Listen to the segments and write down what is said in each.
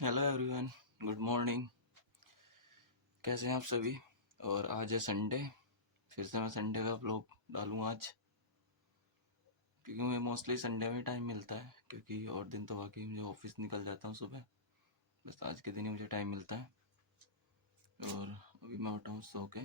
Hello everyone, good morning. कैसे हैं आप सभी। और आज है संडे। फिर से मैं संडे का व्लॉग डालूँ आज, क्योंकि मुझे मोस्टली संडे में टाइम मिलता है, क्योंकि और दिन तो बाकी मुझे ऑफिस निकल जाता हूँ सुबह। बस आज के दिन ही मुझे टाइम मिलता है। और अभी मैं उठा हूँ सो के।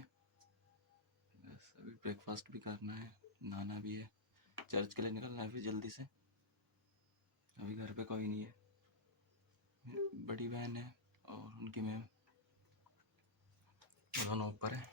बस अभी ब्रेकफास्ट भी करना है, नहाना भी है, चर्च के लिए निकलना है फिर जल्दी से। अभी घर पे कोई नहीं है, बड़ी बहन है और उनकी मैं, दोनों ऊपर है।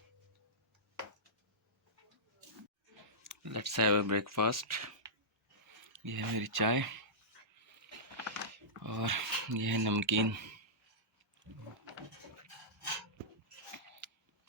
Let's have a breakfast. ये है मेरी चाय और ये है नमकीन।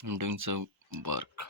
I'm doing some work.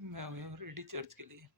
मैं हुई हूँ रेडी चर्च के लिए,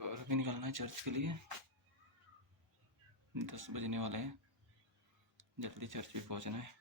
और अभी निकलना है चर्च के लिए। 10 बजने वाले हैं, जल्दी चर्च भी पहुँचना है।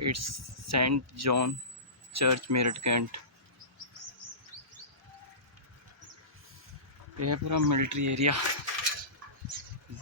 It's Saint John church Meerut cantt. ये है पूरा military area,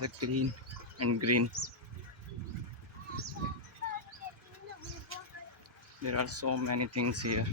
clean and green. There are so many things here.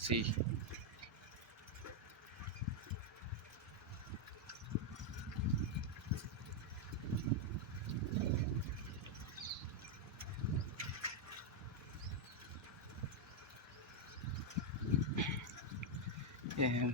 See. ये है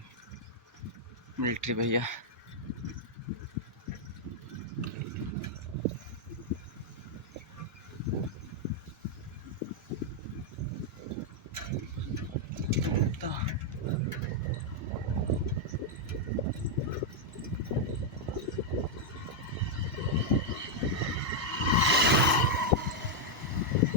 मिलिट्री भैया।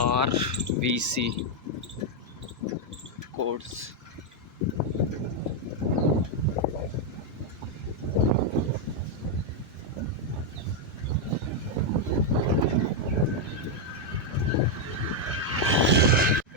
RVC codes.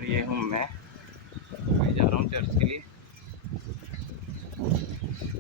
ये हूँ मैं जा रहा हूँ चर्च के लिए।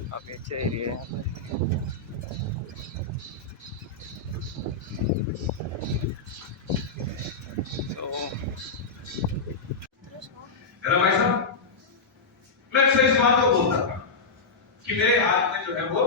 काफ़ी अच्छा एरिया है यहाँ पर। तो मेरा भाई साहब, मैं अक्सर इस बात को बोलता था कि मेरे हाथ में जो है वो,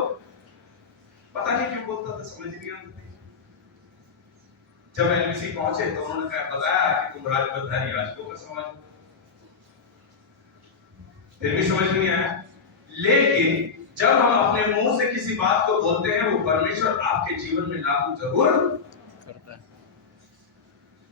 पता नहीं क्यों बोलता था, समझ नहीं आती थी। जब एलबीसी पहुंचे तो उन्होंने बताया कि तुम राजपथधारी राजकों का समाज, फिर भी समझ नहीं आया। लेकिन जब हम अपने मुंह से किसी बात को बोलते हैं, वो परमेश्वर आपके जीवन में लागू जरूर करता है।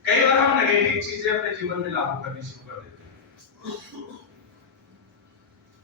कई बार हम नेगेटिव चीजें अपने जीवन में लागू करनी शुरू कर देते हैं,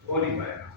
हो नहीं पाएगा,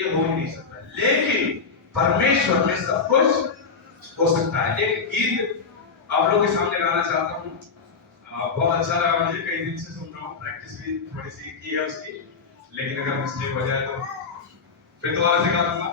ये हो ही नहीं सकता। लेकिन परमेश्वर में सब कुछ हो सकता है। एक गीत आप लोगों के सामने गाना चाहता हूँ, बहुत अच्छा लगा मुझे, कई दिन से सुन रहा हूँ, प्रैक्टिस भी थोड़ी सी की है उसकी, लेकिन अगर मिस्टेक हो जाए तो फिर दोबारा सिखा दूंगा।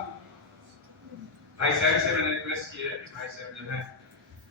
भाई साहब से मैंने रिक्वेस्ट की है, भाई साहब जो है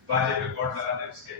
बाजे पे कॉर्ड लगा दे उसके।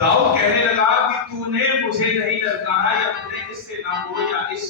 दाऊद कहने लगा कि तूने मुझे नहीं ललकारा, या तूने इससे ना हो या इस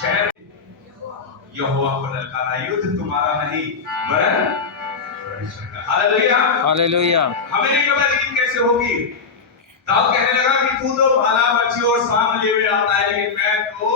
शहर यहोवा को ललकारा, युद्ध तुम्हारा नहीं वरन परमेश्वर का। Hallelujah hallelujah. हमें नहीं पता लेकिन कैसे होगी। दाऊद कहने लगा कि तू तो भाला बच्ची और सांप लिए हुए आता है, लेकिन मैं तो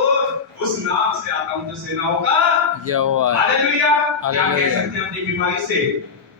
उस नाम से आता हूं जो सेनाओं का यहोवा है। हालेलुया। क्या कह सकते हैं अपनी बीमारी से,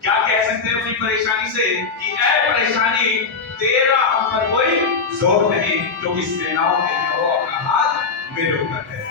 क्या कह सकते हैं अपनी परेशानी से कि ऐ परेशानी, तेरा हम पर कोई जोर नहीं, क्योंकि सेनाओं के यहोवा का हाथ मेरे ऊपर है।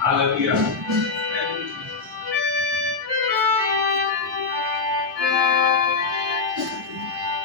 हालेलुया।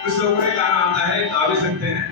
कुछ लोगों ने गाना आता है, गा भी सकते हैं,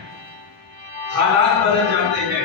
हालात बदल जाते हैं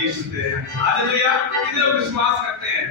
यीशु तेरे हैं। हालेलुया। कितने लोग विश्वास करते हैं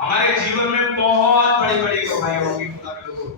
हमारे जीवन में बहुत बड़ी बड़ी गवाही होगी खुदा के लोगों,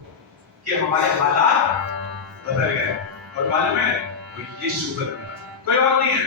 कि हमारे हालात बदल गए। और मालूम है वो यीशु बदल गया, कोई बात नहीं है।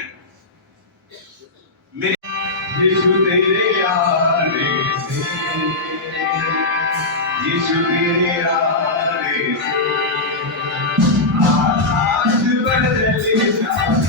मेरे यीशु तेरे आने से, यीशु तेरे आने से आज बदल जाते हैं।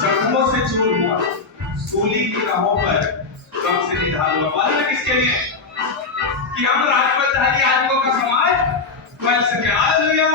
जख्मों से चूर हुआ, सूली की राहों पर गम से निढाल हुआ। मालूम है किसके लिए? कि हम राजपथधारी आदमियों का समाज बन सके। हालेलुया।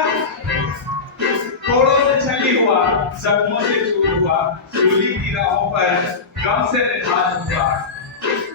कोड़ों से छली हुआ, जख्मों से चूर हुआ, सूली की राहों पर गम से निढाल हुआ,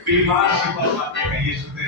बीमार शिफा पाते हैं यीशु तेरे।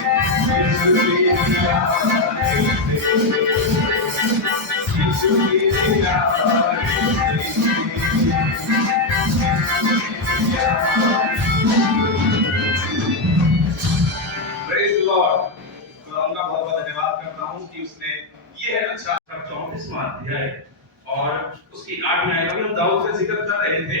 और उसकी 8 में आएगा। हम दाऊद का जिक्र कर रहे थे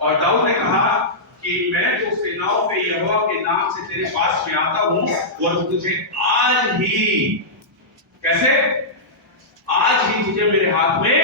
और दाऊद ने कहा कि मैं तो सेनाओं पे यहोवा के नाम से तेरे पास में आता हूं और तुझे आज ही, कैसे? आज ही तुझे मेरे हाथ में,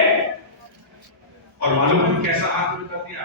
और मालूम है कैसा हाथ में कर दिया?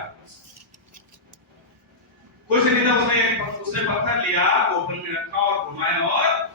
कुछ नहीं था, उसने पत्थर लिया, ओपन में रखा और घुमाया और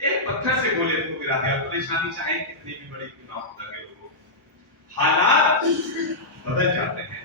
एक पत्थर से गोले को गिरा दिया। परेशानी चाहे कितनी भी बड़ी क्यों ना हो, लोगों हालात बदल जाते हैं।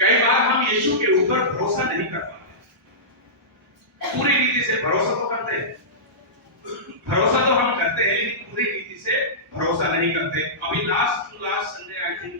कई बार हम यीशु के ऊपर भरोसा नहीं कर पाते। पूरी रीति से भरोसा तो करते हैं, भरोसा तो हम करते हैं, लेकिन पूरी रीति से भरोसा नहीं करते। अभी लास्ट संडे आई थिंक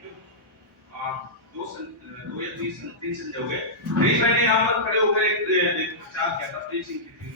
2 या 3 संडे हो गए, प्रीच भाई ने यहाँ पर खड़े होकर एक प्रचार किया था, प्रीचिंग की थी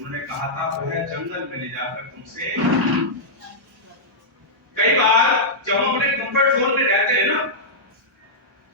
उन्होंने कहा था वह जंगल में ले जाकर तुमसे। कई बार जब हम अपने कंफर्ट जोन में रहते हैं ना,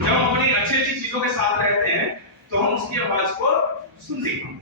जब हम अपनी अच्छी चीजों के साथ रहते हैं, तो हम उसकी आवाज को सुन नहीं पाते।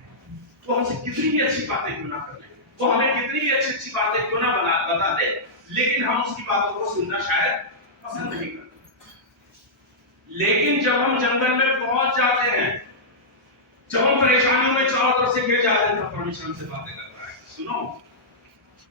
वो हमसे कितनी भी अच्छी बातें क्यों ना कर ले, वो हमें कितनी भी अच्छी बातें क्यों ना बता दे, लेकिन हम उसकी बातों को सुनना शायद पसंद नहीं करते। लेकिन जब हम जंगल में पहुंच जाते हैं, जब हम परेशानियों में चारों तरफ से घिर जाते हैं, तब परमेश्वर से बातें कर रहा है। सुनो,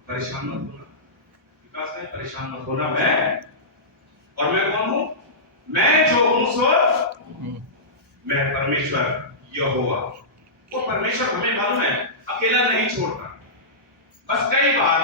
परेशान मत होना, विकास में परेशान मत होना। मैं कौन हूं? मैं जो हूं सो मैं परमेश्वर यहोवा। वो परमेश्वर हमें मालूम है अकेला नहीं छोड़ता। बस कई बार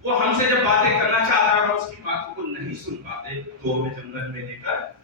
वो हमसे जब बातें करना चाहता है और उसकी बातों को नहीं सुन पाते, तो हमें जंगल में लेकर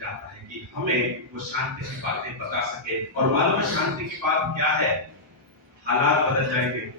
जाता है कि हमें वो शांति की बातें बता सके। और मालूम है शांति की बात क्या है? हालात बदल जाएंगे,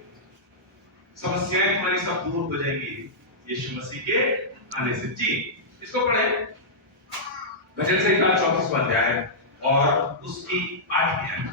समस्याएं तुम्हारी सब दूर हो जाएंगी यीशु मसीह के आने से। जी, इसको पढ़े भजन संहिता 34वां अध्याय और उसकी 8वीं आयत।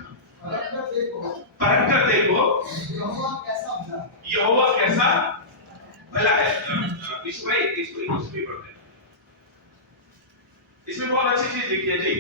परख कर देखो यहोवा कैसा भला है। इसको इंग्लिश में पढ़ते हैं। इसमें बहुत अच्छी चीज लिखी है जी,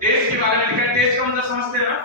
टेस्ट के बारे में लिखा है। टेस्ट का मतलब समझते हैं ना?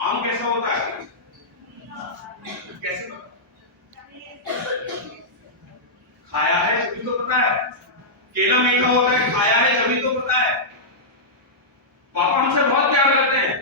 आम कैसा होता है? कैसे पता? खाया है जभी तो पता है। केला मीठा होता है, खाया है जभी तो पता है। पापा हमसे बहुत प्यार करते हैं,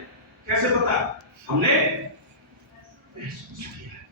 कैसे पता? हमने महसूस किया है।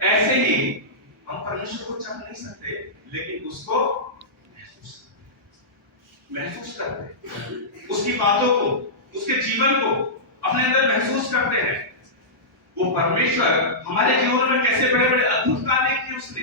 ऐसे ही हम परमेश्वर को चाह नहीं सकते, लेकिन उसको महसूस करते, उसकी बातों को, उसके जीवन को अपने अंदर महसूस करते हैं। वो परमेश्वर हमारे जीवन में कैसे बड़े बड़े अद्भुत कार्य किए उसने,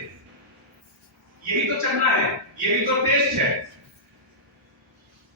यही तो चखना है, यही तो टेस्ट है,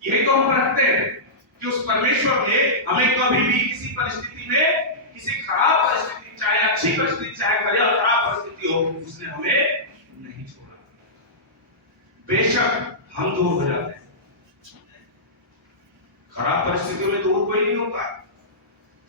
यही तो हम रखते हैं कि उस परमेश्वर ने हमें कभी भी किसी परिस्थिति में, किसी खराब परिस्थिति, चाहे अच्छी परिस्थिति चाहे खराब परिस्थिति हो, उसने हमें नहीं छोड़ा। बेशक हम दूर हो जाते हैं, खराब परिस्थितियों में दूर कोई नहीं होता,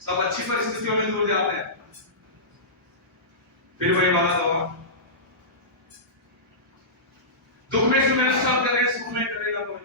सब अच्छी परिस्थितियों में दूर जाते हैं। फिर वही बात होगा, दुख में सुमेर सब करे, सुख में करेगा कोई।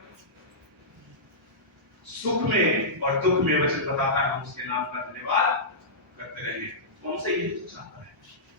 सुख में और दुख में वचन बताता है हम उसके नाम का धन्यवाद करते रहें। वो हमसे यही तो चाहता है,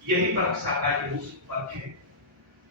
यही परख चाहता है कि हम उसको परखें,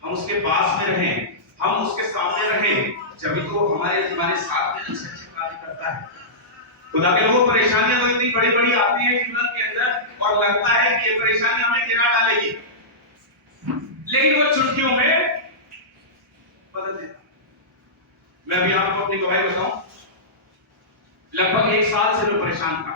हम उसके पास में रहें, हम उसके सामने रहें, जब तो हमारे साथ में अच्छे कार्य करता है। खुदा के लोगों, परेशानियां तो इतनी बड़ी बड़ी आती है जीवन के अंदर और लगता है कि ये परेशानी हमें गिरा डालेगी, लेकिन वो चुटकियों में बदल देता। मैं अभी आपको अपनी गवाही बताऊं, लगभग 1 साल से मैं परेशान था,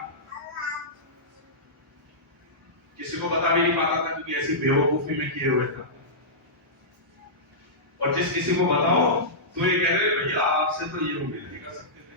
किसी को बता भी नहीं पाता था क्योंकि ऐसी बेवकूफी में किए हुए था। और जिस किसी को बताओ तो ये कह रहे भैया आपसे तो ये उम्मीद नहीं कर सकते थे।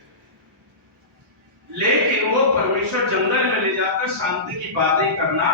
लेकिन वो परमेश्वर जंगल में ले जाकर शांति की बातें करना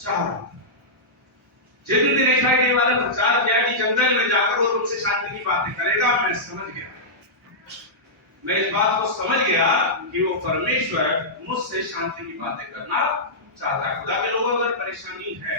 चाह रहा था। जिन दिनेश भाई ने वाला प्रचार किया कि जंगल में जाकर वो तुमसे शांति की बातें करेगा, मैं समझ गया, मैं इस बात को समझ गया कि वो परमेश्वर मुझसे शांति की बातें करना चाहता है। खुदा के लोगों, अगर परेशानी है,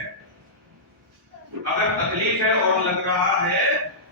अगर तकलीफ है और लग रहा है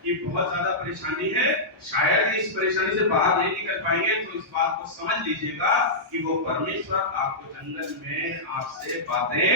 कि बहुत ज्यादा परेशानी है, शायद इस परेशानी से बाहर नहीं निकल पाएंगे, तो इस बात को समझ लीजिएगा कि वो परमेश्वर आपको जंगल में आपसे बातें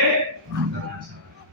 करना चाहता है।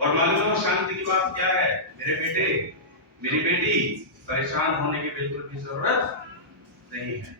और मालूम है शांति की बात क्या है? मेरे बेटे, मेरी बेटी, परेशान होने की बिल्कुल भी जरूरत नहीं है।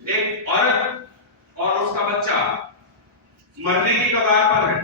एक औरत और उसका बच्चा मरने की कगार पर है,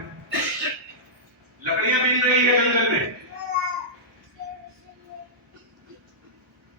लकड़ियां बिन रही है जंगल में।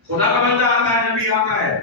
खुदा का बंदा आता है, नबी आता है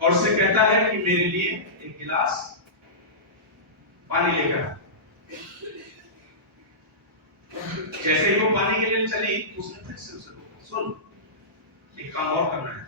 और उससे कहता है कि मेरे लिए एक गिलास पानी लेकर आ। जैसे ही वो पानी के लिए चली, उसने फिर से उसे रोका, सुन, एक काम और करना है।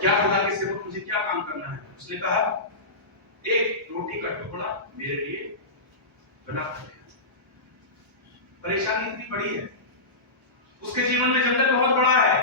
क्या खुदा के सेवक, मुझे क्या काम करना है? उसने कहा, एक रोटी का टुकड़ा मेरे लिए बना कर दे। परेशानी इतनी बड़ी है, उसके जीवन में जंगल बहुत बड़ा है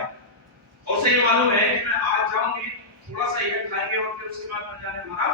और उसे ये मालूम है कि मैं आज जाऊंगी, थोड़ा सा यह खाएंगे और फिर उसके बाद न जाने हमारा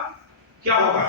क्या होगा।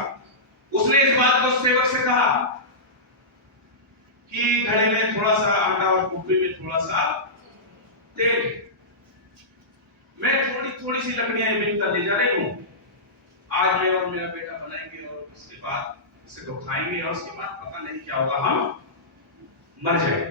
उसने इस बात को सेवक से कहा कि घड़े में थोड़ा सा आटा और कुप्पी में थोड़ा सा तेल, मैं थोड़ी थोड़ी सी लकड़ियां बिन कर ले जा रही हूं, आज मैं और मेरा बेटा बनाएंगे और उसके बाद इसे तो खाएंगे और उसके बाद पता नहीं क्या होगा, हम मर जाएंगे।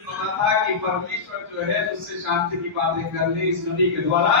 पता था कि परमेश्वर जो है उससे शांति की बातें करने इस नबी के द्वारा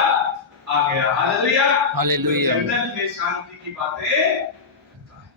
आ गया। Hallelujah, hallelujah. जंगल में शांति की बातें करता है।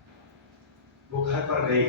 वो घर पर गई,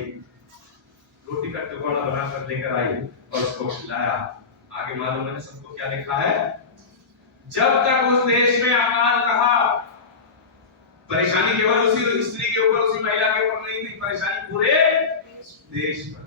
रोटी का टुकड़ा बनाकर लेकर आई और उसको खिलाया। आगे मालूम है सबको क्या लिखा है? जब तक उस देश में अकाल कहा, परेशानी केवल उसी स्त्री के ऊपर, उसी महिला के ऊपर नहीं थी, परेशानी पूरे देश पर।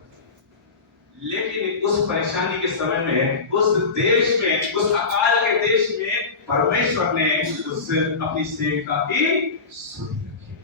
लेकिन उस परेशानी के समय में, उस देश में, उस अकाल के देश में परमेश्वर ने उस अपनी सेविका की सुधि रखी,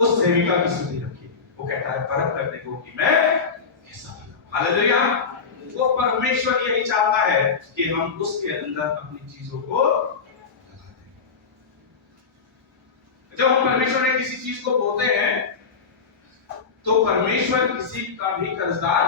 उस सेविका की सुधि रखी। वो कहता है परख कर देखो कि मैं कैसा हूं। हालेलुया। वो परमेश्वर यही चाहता है कि हम उसके अंदर अपनी चीजों को लगा दें। जब हम परमेश्वर ने किसी चीज को बोते हैं तो परमेश्वर किसी का भी कर्जदार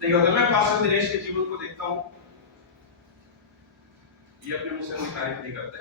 नहीं होता। मैं पास्टर दिनेश के जीवन को देखता हूं, ये अपने मुंह से कोई तारीफ नहीं करते,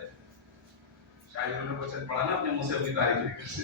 शायद उन्होंने वचन पढ़ा ना, अपने मुंह से अपनी तारीफ नहीं करते।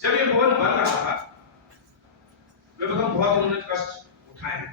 जब ये भवन बन रहा था, मैं बताऊं बहुत उन्होंने कष्ट उठाए हैं।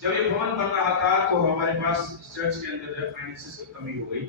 जब ये भवन बन रहा था तो हमारे पास चर्च के अंदर जो फाइनेंसेस की कमी हो गई,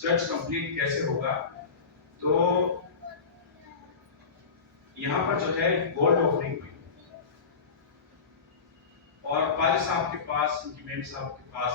चर्च कंप्लीट कैसे होगा, तो यहां पर जो है गोल्ड ऑफरिंग हुई और पाजी साहब के पास, उनकी मेम साहब के पास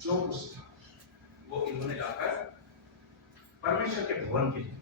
जो कुछ था वो इन्होंने जाकर परमेश्वर के भवन के लिए,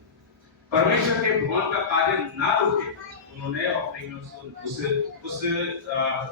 परमेश्वर के भवन का कार्य ना रुके, उन्होंने ऑफरिंग उस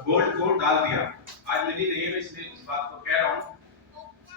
गोल्ड को डाल दिया। आज मिली नहीं है, मैं इसलिए इस बात को कह रहा हूं,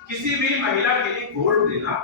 किसी भी महिला के लिए गोल्ड देना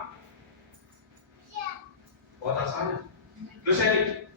बहुत आसान है, क्यों सैनिक?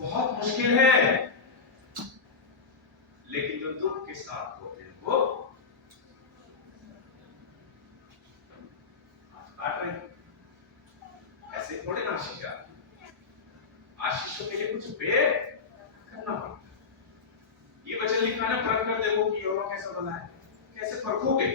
बहुत मुश्किल है, लेकिन जो दुख के साथ होते हैं वो काट रहे हैं। ऐसे थोड़े ना आशीष आती, आशीषों के लिए कुछ पे करना पड़ता है। ये वचन लिखा है, परख कर देखो कि यहोवा कैसा बना है। कैसे परखोगे?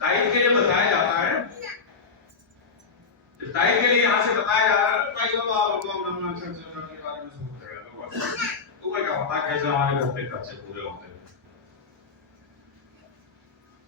ताइद के लिए बताया जाता है, ताइद के लिए यहां से बताया जा रहा है, ताइद का आप लोग ब्रह्मण खर्च के बारे में सोच रहे हो, तो क्या होता है, कैसे हमारे घर पे खर्चे पूरे होते हैं।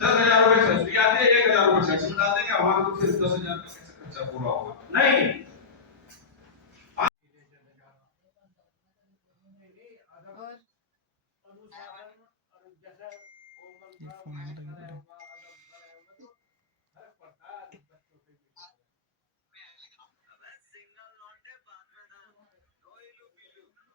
10,000 रुपए खर्च भी आते हैं, 1,000 रुपए चर्च में डाल देंगे, हमारा तो फिर 10,000 का कैसे खर्चा पूरा होगा? नहीं।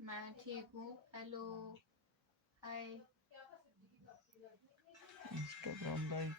मैं ठीक हूँ। Hello, hi. Instagram live.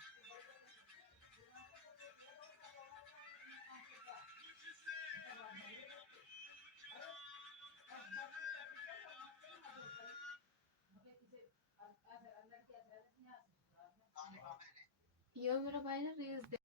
ये मेरा भाई ना रील्स देख।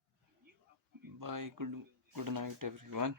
Bye, good night everyone.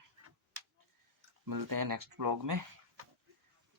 मिलते हैं नेक्स्ट व्लॉग में।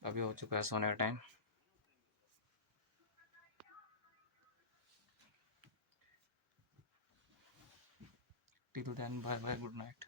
अभी हो चुका है सोने का time. Till then bye bye, good night.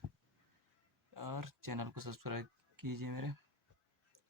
और चैनल को सब्सक्राइब कीजिए मेरे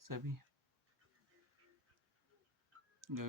सभी, जो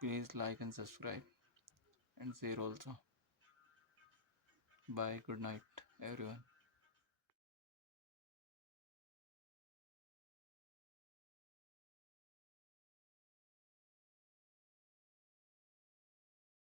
please like and subscribe and share also. Bye, good night everyone.